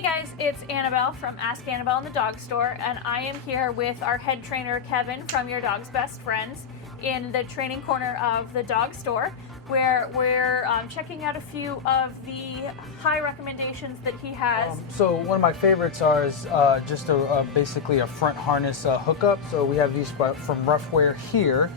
Hey guys, it's Annabelle from Ask Annabelle in the Dog Store, and I am here with our head trainer Kevin from Your Dog's Best Friends in the training corner of the dog store, where we're checking out a few of the high recommendations that he has. So one of my favorites is just basically a front harness hookup. So we have these from Roughwear here.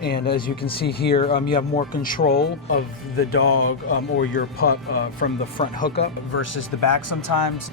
And as you can see here, you have more control of the dog or your pup from the front hookup versus the back sometimes.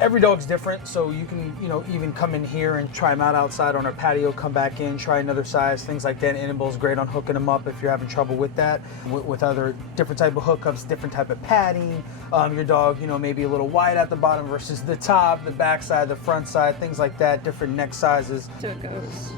Every dog's different, so you can, even come in here and try them out outside on our patio, come back in, try another size, things like that. Annabelle's great on hooking them up if you're having trouble with that. With other different type of hookups, different type of padding. Your dog, maybe a little wide at the bottom versus the top, the back side, the front side, things like that, different neck sizes. So it goes.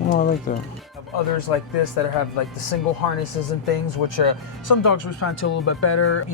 Oh, I like that. Others like this that have like the single harnesses and things, which some dogs respond to a little bit better.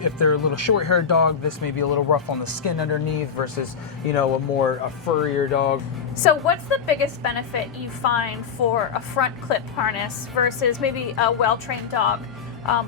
If they're a little short-haired dog, this may be a little rough on the skin underneath versus, a furrier dog. So what's the biggest benefit you find for a front clip harness versus maybe a well-trained dog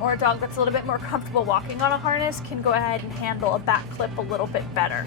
or a dog that's a little bit more comfortable walking on a harness can go ahead and handle a back clip a little bit better?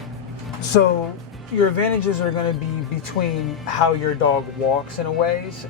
So your advantages are going to be between how your dog walks in a ways.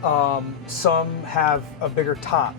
Some have a bigger top,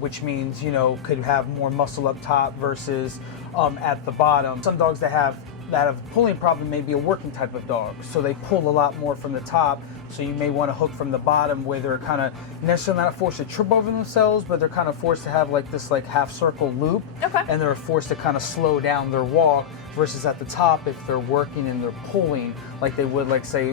which means, could have more muscle up top versus at the bottom. Some dogs that have a pulling problem may be a working type of dog, so they pull a lot more from the top. So you may want to hook from the bottom where they're kind of necessarily not forced to trip over themselves, but they're kind of forced to have like this half circle loop. Okay. And they're forced to kind of slow down their walk. Versus at the top, if they're working and they're pulling like they would, like say,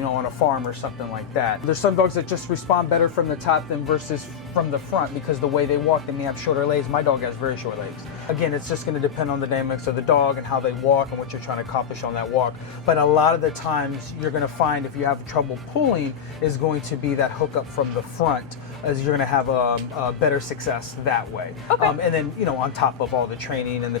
on a farm or something like that. There's some dogs that just respond better from the top than versus from the front because the way they walk, they may have shorter legs. My dog has very short legs. Again, it's just going to depend on the dynamics of the dog and how they walk and what you're trying to accomplish on that walk. But a lot of the times you're going to find if you have trouble pulling is going to be that hookup from the front, as you're going to have a better success that way. Okay. And then, on top of all the training and the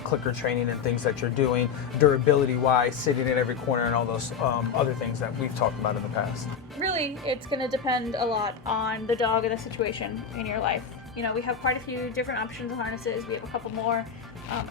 clicker training and things that you're doing, durability-wise, sitting in every corner and all those other things that we've talked about in the past. Really, it's going to depend a lot on the dog and the situation in your life. We have quite a few different options of harnesses. We have a couple more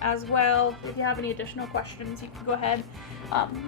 as well. If you have any additional questions, you can go ahead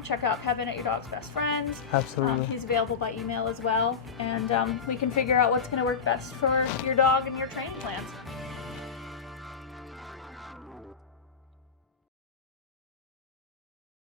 check out Kevin at Your Dog's Best Friends. Absolutely. He's available by email as well, and we can figure out what's going to work best for your dog and your training plans.